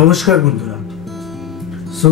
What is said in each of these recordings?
নমস্কার বন্ধুরা। সো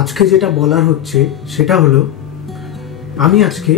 আজকে যেটা বলার হচ্ছে সেটা হলো, আমি আজকে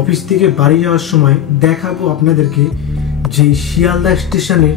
অফিস থেকে বাড়ি যাওয়ার সময় দেখাবো আপনাদেরকে যে শিয়ালদা স্টেশনের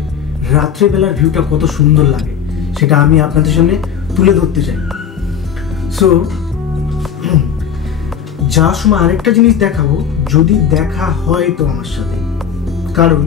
রাত্রেবেলার ভিউটা কত সুন্দর লাগে, সেটা আমি আপনাদের সামনে তুলে ধরতে চাই। সো যাওয়ার সময় আরেকটা জিনিস দেখাবো, যদি দেখা হয় তো আমার সাথে। কারণ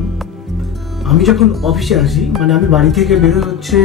আমি যখন অফিসে আসি, মানে আমি বাড়ি থেকে বেরোই হচ্ছে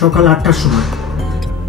সকাল 8টার সময়,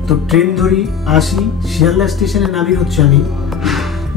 তো ট্রেন ধরি, আসি শিয়ালদা স্টেশনে নামি হচ্ছে আমি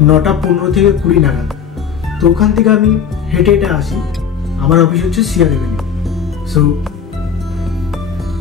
9টা 15 থেকে 20 নাগাদ। তো ওখান থেকে আমি হেঁটে হেঁটে আসি, আমার অফিস হচ্ছে সিআর এভিনিউ। সো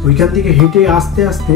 ওইখান থেকে হেঁটে আসতে আসতে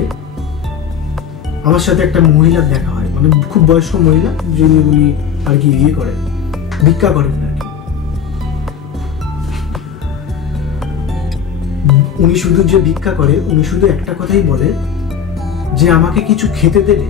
আমার সাথে একটা মহিলার দেখা হয়, মানে খুব বয়স্ক মহিলা, যিনি উনি আর কি করেন, ভিক্ষা করেন আর কি। উনি শুধু যে ভিক্ষা করে, উনি শুধু একটা কথাই বলে যে আমাকে কিছু খেতে দেবে,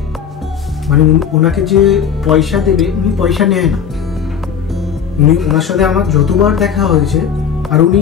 মানে ওনাকে যে পয়সা দেবে, উনি পয়সা নেয় না। উনি, ওনার সাথে আমার যতবার দেখা হয়েছে, আর উনি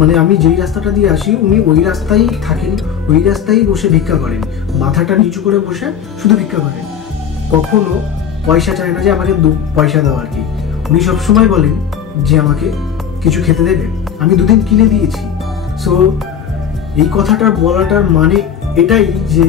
মানে আমি যেই রাস্তাটা দিয়ে আসি উনি ওই রাস্তায় থাকেন, ওই রাস্তায় বসে ভিক্ষা করেন, মাথাটা নিচু করে বসে শুধু ভিক্ষা করেন, কখনো পয়সা চায় না যে আমাকে পয়সা দাও আর কি। উনি সবসময় বলেন যে আমাকে কিছু খেতে দেবে, আমি 2 দিন কিনে দিয়েছি। সো এই কথাটা বলাটার মানে এটাই যে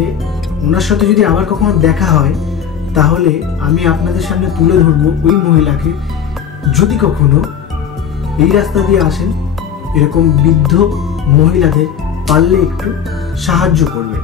ওনার সাথে যদি আবার কখনো দেখা হয় তাহলে আমি আপনাদের সামনে তুলে ধরবো ওই মহিলাকে, যদি কখনো এই রাস্তা দিয়ে আসেন, এরকম বৃদ্ধ মহিলাদের পারলে একটু সাহায্য করবেন।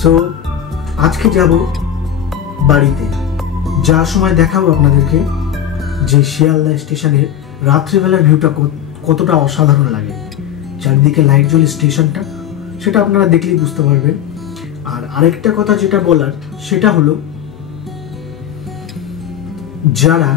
সো আজকে যাব বাড়িতে, যাওয়ার সময় দেখাবো আপনাদেরকে যে শিয়ালদা স্টেশনের রাত্রিবেলার ভিউটা কতটা অসাধারণ লাগে। চারদিকে লাইট জ্বলে স্টেশনটা, সেটা আপনারা দেখলেই বুঝতে পারবেন। আর আরেকটা কথা যেটা বলার সেটা হলো, যারা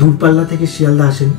দূরপাল্লা থেকে শিয়ালদা আসেন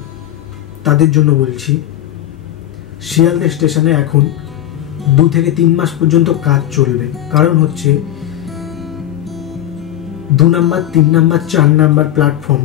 তাদের জন্য বলছি, শিয়ালদা স্টেশনে এখন 2 থেকে 3 মাস পর্যন্ত কাজ চলবে। কারণ হচ্ছে 2 নাম্বার 3 নাম্বার 4 নাম্বার প্ল্যাটফর্ম,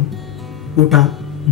ওটা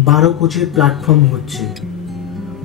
12 কোচের প্ল্যাটফর্ম হচ্ছে।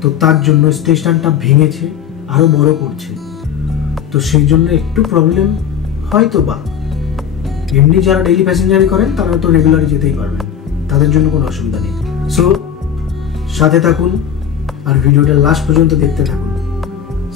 তো তার জন্য স্টেশনটা ভেঙেছে, আরো বড় করছে। তো সেই জন্য একটু প্রবলেম হয়তো, বা এমনি যারা ডেইলি প্যাসেঞ্জারি করেন তারা তো রেগুলারই যেতেই পারবেন, তাদের জন্য কোনো অসুবিধা নেই। সো সাথে থাকুন আর ভিডিওটা লাস্ট পর্যন্ত দেখতে থাকুন।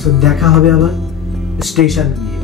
সো দেখা হবে আবার স্টেশন গিয়ে,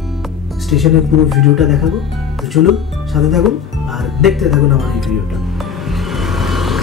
স্টেশনের পুরো ভিডিওটা দেখাবো। তো চলুন সাথে থাকুন আর দেখতে থাকুন আমার এই ভিডিওটা।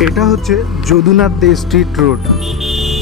এটা হচ্ছে যদুনাথ দে স্ট্রিট রোড,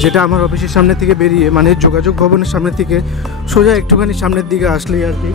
যেটা আমার অফিসের সামনে থেকে বেরিয়ে, মানে যোগাযোগ ভবনের সামনে থেকে সোজা একটুখানি সামনের দিকে আসলেই আর কি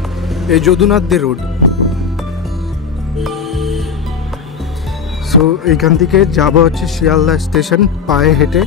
এই যদুনাথ দে রোড। সো এইখান থেকে যাব হচ্ছে শিয়ালদা স্টেশন পায়ে হেঁটে।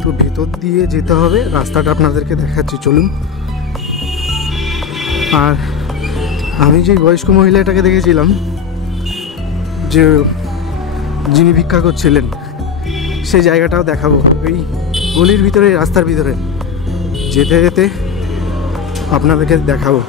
তো ভিতর দিয়ে যেতে হবে, রাস্তাটা আপনাদেরকে দেখাচ্ছি, চলুন। আর আমি যে বয়স্ক মহিলাটাকে দেখেছিলাম, যে যিনি ভিক্ষা করছিলেন, সেই জায়গাটাও দেখাবো। এই গলির ভিতরে, রাস্তার ভিতরে যেতে যেতে আপনাদেরকে দেখাবো।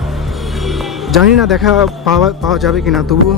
জানি না দেখা পাওয়া যাবে কি না, তবুও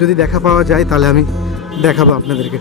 যদি দেখা পাওয়া যায় তাহলে আমি দেখাবো আপনাদেরকে।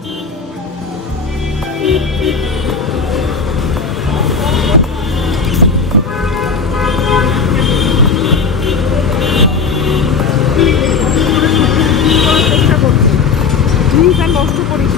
নষ্ট করিস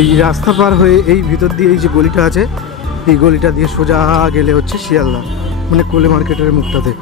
এই রাস্তা পার হয়ে এই ভিতর দিয়ে এই যে গলিটা আছে, এই গলিটা দিয়ে সোজা গেলে হচ্ছে শিয়ালদা, মানে কোলে মার্কেটের মুখটাতে।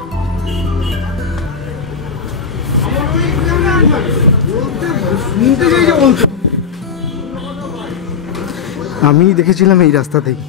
আমি দেখেছিলাম এই রাস্তাতেই।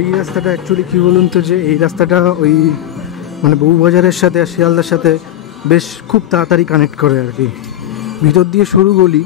এই রাস্তাটা অ্যাকচুয়ালি কী বলুন তো, যে এই রাস্তাটা ওই মানে বউবাজারের সাথে আর শিয়ালদার সাথে বেশ খুব তাড়াতাড়ি কানেক্ট করে আর কি। ভিতর দিয়ে সরু গলি,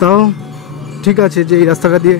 তাও ঠিক আছে যে এই রাস্তাটা দিয়ে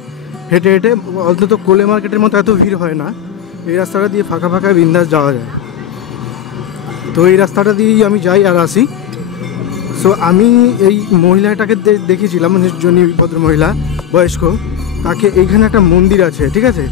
হেঁটে হেঁটে, অন্তত কোলে মার্কেটের মতো এত ভিড় হয় না, এই রাস্তাটা দিয়ে ফাঁকা ফাঁকা বিন্দাস যাওয়া যায়। তো এই রাস্তাটা দিয়েই আমি যাই আর আসি। সো আমি এই মহিলাটাকে দেখেছিলাম, মানে জনী ভদ্র মহিলা বয়স্ক, তাকে এইখানে একটা মন্দির আছে, ঠিক আছে,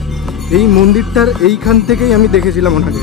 এই মন্দিরটার এইখান থেকেই আমি দেখেছিলাম ওনাকে।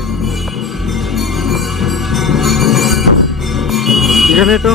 এখানে একটা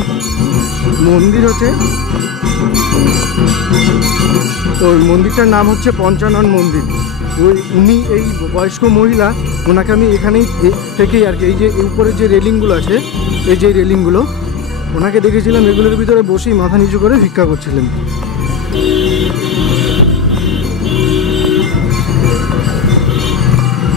মন্দির হচ্ছে, ওই মন্দিরটার নাম হচ্ছে পঞ্চানন মন্দির। উনি এই বয়স্ক মহিলা, ওনাকে আমি এখানেই থেকেই আর কি, এই যে উপরে যে রেলিংগুলো আছে, এই যে রেলিংগুলো, ওনাকে দেখেছিলাম এগুলোর ভিতরে বসেই মাথা নিচু করে ভিক্ষা করছিলেন।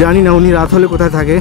জানি না উনি রাত হলে কোথায় থাকে,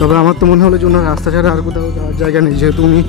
তবে আমার তো মনে হলো যে ওনার রাস্তা ছাড়া আর কোথাও যাওয়ার জায়গা নেই, যেহেতু উনি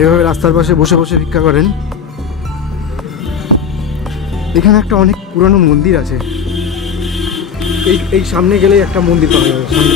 এভাবে রাস্তার পাশে বসে বসে ভিক্ষা করেন। এখানে একটা অনেক পুরনো মন্দির আছে, এই সামনে গেলেই একটা মন্দির পাওয়া যাবে সামনে।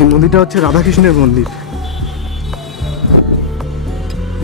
এই মন্দিরটা হচ্ছে রাধাকৃষ্ণের মন্দির।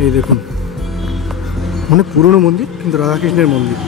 এই দেখুন, অনেক পুরনো মন্দির কিন্তু রাধাকৃষ্ণের মন্দির।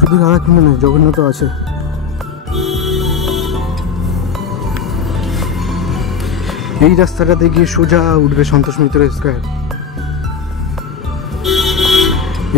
শুধু রাধাকৃষ্ণ নয়, জগন্নাথও আছে। এই রাস্তাটাতে গিয়ে সোজা উঠবে সন্তোষ মিত্র স্কয়ার।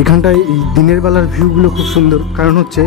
এখানটায় এই দিনের বেলার ভিউগুলো খুব সুন্দর, কারণ হচ্ছে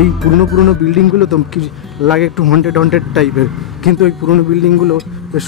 এই পুরনো পুরনো বিল্ডিংগুলো তো কি লাগে একটু হন্টেড টাইপের, কিন্তু ওই পুরনো বিল্ডিংগুলো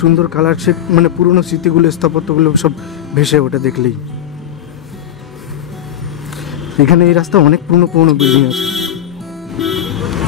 সুন্দর কালার শেড, মানে পুরনো স্মৃতিগুলো, স্থাপত্যগুলো সব ভেসে ওঠে দেখলেই। এখানে এই রাস্তা অনেক পুরনো পুরনো বিল্ডিং আছে।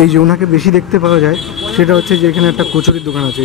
এই যে ওনাকে বেশি দেখতে পাওয়া যায় সেটা হচ্ছে যে এখানে একটা কচুরির দোকান আছে,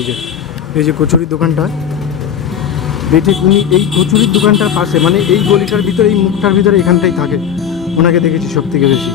এই যে কচুরির দোকানটা, ঠিক উনি এই কচুরির দোকানটার পাশে, মানে এই গলিটার ভিতরে, এই মুখটার ভিতরে এখানটাই থাকে, ওনাকে দেখেছি সব থেকে বেশি।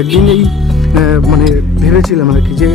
একদিন এই মানে ভেবেছিলাম আর কি, যে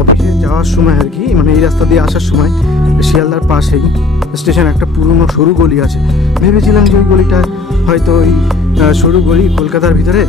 অফিসে যাওয়ার সময় আর কি, মানে এই রাস্তা দিয়ে আসার সময় শিয়ালদার পাশেই স্টেশন একটা পুরনো সরু গলি আছে, ভেবেছিলাম যে ওই গলিটা হয়তো ওই সরু গলি কলকাতার ভিতরে,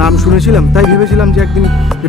নাম শুনেছিলাম তাই ভেবেছিলাম যে একদিন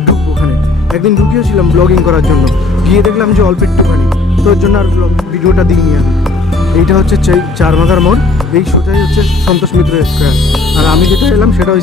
ঢুকবো ওখানে। একদিন ঢুকিয়েছিলাম ব্লগিং করার জন্য, গিয়ে দেখলাম যে অল্প একটুখানি, তো ওর জন্য আর ভিডিওটা দিইনি আমি। এইটা হচ্ছে চারমাথার মোড়, এই সোজাই হচ্ছে সন্তোষ মিত্র স্কয়ার, আর আমি যেটা এলাম সেটা ওই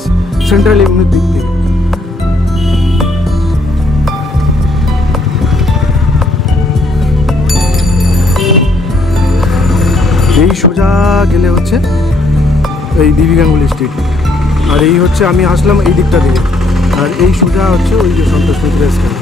সেন্ট্রাল এভিনিউর দিক থেকে। এই সোজা গেলে হচ্ছে এই বিবি গাঙ্গুলি স্ট্রিট, আর এই হচ্ছে আমি আসলাম এই দিকটা দিয়ে, আর এই সোজা হচ্ছে ওই যে সন্তোষ মিত্র স্কয়ার।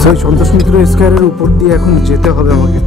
সেই সন্তোষ মিত্র স্কয়ারের উপর দিয়ে এখন যেতে হবে আমাকে।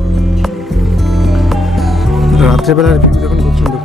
রাত্রেবেলার ভিউ দেখুন খুব সুন্দর।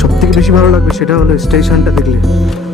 সব থেকে বেশি ভালো লাগবে সেটা হলো স্টেশনটা দেখলে,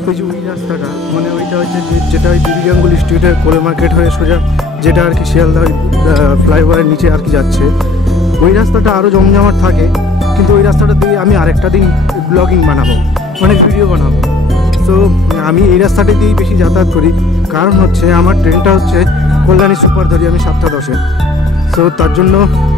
ওই যে ওই রাস্তাটা, মানে ওইটা হচ্ছে যেটা ওই বিবি গাঙ্গুলি স্ট্রিটের কোলে মার্কেট হয়ে সোজা, যেটা আর কি শিয়ালদা ওই ফ্লাইওভারের নিচে আর কি যাচ্ছে, ওই রাস্তাটা আরও জমজমাট থাকে, কিন্তু ওই রাস্তাটা দিয়ে আমি আরেকটা দিন ব্লগিং বানাবো, মানে ভিডিও বানাবো। তো আমি এই রাস্তাটা দিয়েই বেশি যাতায়াত করি, কারণ হচ্ছে আমার ট্রেনটা হচ্ছে কল্যাণী সুপার ধরি আমি 7:10-এ। সো তার জন্য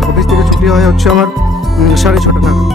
অফিস থেকে ছুটি হয় হচ্ছে আমার 6:30 নাগাদ।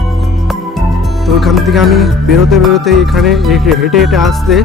তো ওইখান থেকে আমি বেরোতে এখানে হেঁটে হেঁটে আসতে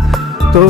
তো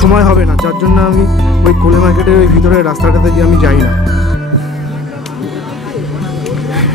সময় হবে না, যার জন্য আমি ওই কোলে মার্কেটের ওই ভিতরে রাস্তাটাতে দিয়ে আমি যাই না।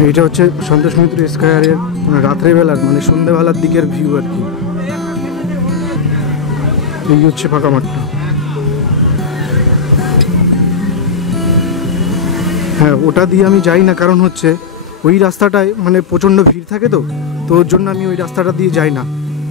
এইটা হচ্ছে সন্তোষ মিত্র স্কয়ারের মানে রাত্রেবেলার, মানে সন্ধ্যেবেলার দিকের ভিউ আর কি। এই হচ্ছে ফাঁকা মাঠটা। হ্যাঁ, ওটা দিয়ে আমি যাই না, কারণ হচ্ছে ওই রাস্তাটায় মানে প্রচণ্ড ভিড় থাকে, তো ওর জন্য আমি ওই রাস্তাটা দিয়ে যাই না।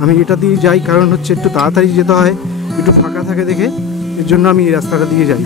আমি এটা দিয়ে যাই কারণ হচ্ছে একটু তাড়াতাড়ি যেতে হয়, একটু ফাঁকা থাকে দেখে, এর জন্য আমি এই রাস্তাটা দিয়ে যাই।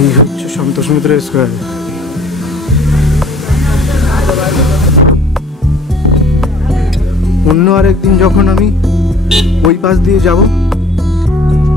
এই হচ্ছে সন্তোষ মিত্র স্কয়ার। অন্য আরেকদিন যখন আমি ওই পাশ দিয়ে যাব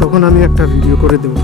তখন আমি একটা ভিডিও করে দেবো।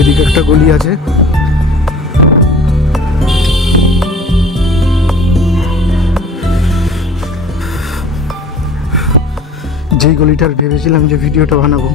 এদিকে একটা গলি আছে, যেই গলিটার ভেবেছিলাম যে ভিডিওটা বানাবো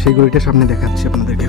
সেই গলিটার সামনে দেখাচ্ছি আপনাদেরকে।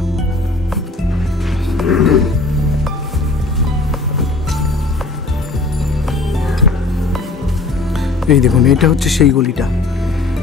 এই দেখুন, এটা হচ্ছে সেই গলিটা।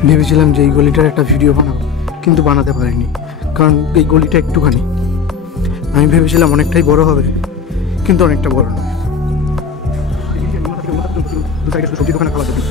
ভেবেছিলাম যে এই গলিটার একটা ভিডিও বানাবো, কিন্তু বানাতে পারিনি, কারণ এই গলিটা একটুখানি। আমি ভেবেছিলাম অনেকটাই বড় হবে, কিন্তু অনেকটা বড় নয়। সবজি দোকানে খাওয়া যাবে।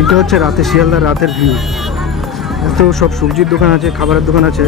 এটা হচ্ছে রাতে শিয়ালদার রাতের ভিউ। এত সব সবজির দোকান আছে, খাবারের দোকান আছে।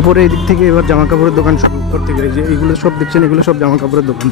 উপরে এই দিক থেকে এবার জামা কাপড়ের দোকান শুরু করতে গেলে, যে এইগুলো সব দেখছেন এগুলো সব জামা কাপড়ের দোকান,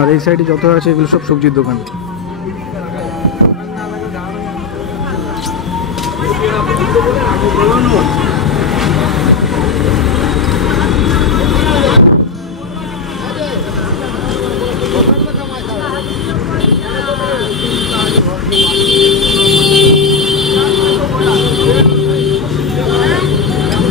আর এই সাইডে যত আছে এগুলো সব সবজির দোকান।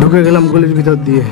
ঢুকে গেলাম গলির ভিতর দিয়ে।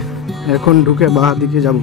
এখন ঢুকে বাঁ দিকে যাব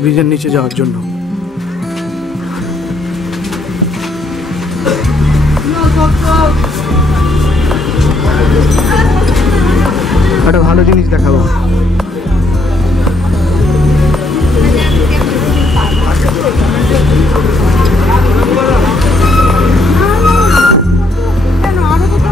ব্রিজের নিচে যাওয়ার জন্য। একটা ভালো জিনিস দেখাবো।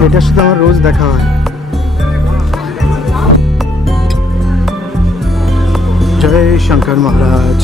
এটার সাথে আমার রোজ দেখা হয়। জয় শঙ্কর মহারাজ।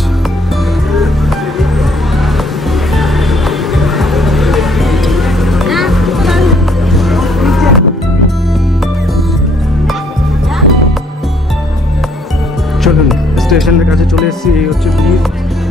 চলুন, স্টেশনের কাছে চলে এসেছি। এই হচ্ছে ব্রিজ,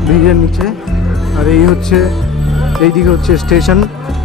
ব্রিজের নিচে, আর এই হচ্ছে এইদিকে হচ্ছে স্টেশন।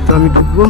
তো আমি ঢুকবো,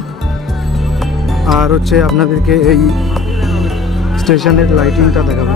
আর হচ্ছে আপনাদেরকে এই স্টেশনের লাইটিংটা দেখাবো।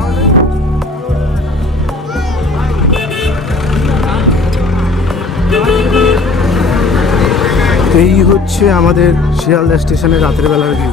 এই হচ্ছে আমাদের শিয়ালদা স্টেশনের রাতের বেলার ভিউ।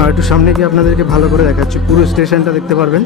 আর একটু সামনে গিয়ে আপনাদেরকে ভালো করে দেখাচ্ছি, পুরো স্টেশনটা দেখতে পারবেন।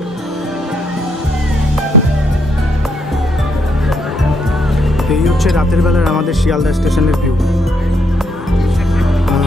এই হচ্ছে রাতের বেলার আমাদের শিয়ালদা স্টেশনের ভিউ।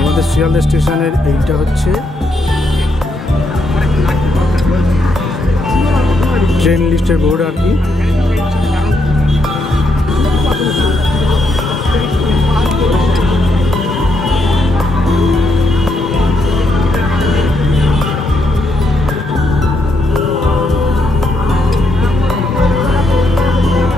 আমাদের শিয়ালদা স্টেশনের এইটা হচ্ছে ট্রেন লিস্টের বোর্ড আর কি।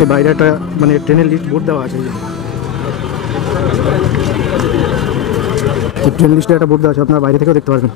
এই বাইরেটা মানে ট্রেনের লিস্ট বোর্ড দেওয়া আছে। ট্রেন লিস্টে একটা বোর্ড দেওয়া আছে, আপনারা বাইরে থেকেও দেখতে পারবেন।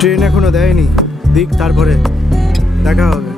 ট্রেন এখনো দেয়নি, দিক তারপরে দেখা হবে।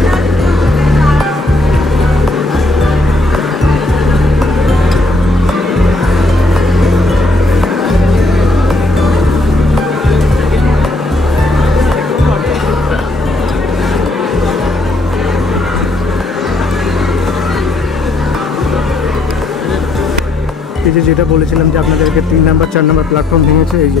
এই যে যেটা বলেছিলাম যে আপনাদেরকে 3 নাম্বার 4 নাম্বার প্ল্যাটফর্ম ভেঙেছে, এই যে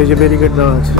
এই যে ব্যারিকেড দেওয়া আছে।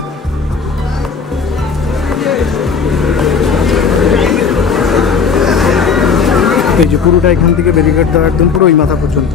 এই যে পুরোটা এখান থেকে ব্যারিকেড দেওয়া একদম পুরো ওই মাথা পর্যন্ত।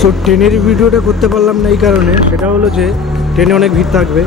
সো ট্রেনের ভিডিওটা করতে পারলাম না এই কারণে, সেটা হলো যে ট্রেনে অনেক ভিড় থাকবে,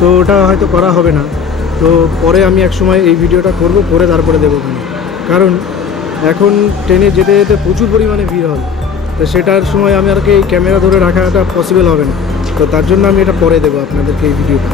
তো ওটা হয়তো করা হবে না। তো পরে আমি এক সময় এই ভিডিওটা করব, করে তারপরে দেবো। কারণ এখন ট্রেনে যেতে যেতে প্রচুর পরিমাণে ভিড় হয়, তো সেটার সময় আমি আর কি এই ক্যামেরা ধরে রাখাটা পসিবল হবে না, তো তার জন্য আমি এটা পরে দেবো আপনাদেরকে এই ভিডিওটা।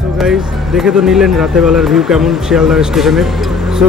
সো গাইজ, দেখে তো নিলেন রাতেরবেলার ভিউ কেমন শিয়ালদা স্টেশনের। সো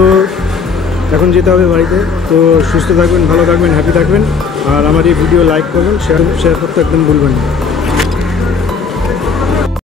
এখন যেতে হবে বাড়িতে। তো সুস্থ থাকবেন, ভালো থাকবেন, হ্যাপি থাকবেন, আর আমার এই ভিডিও লাইক করবেন, শেয়ার করতে একদম ভুলবেন না।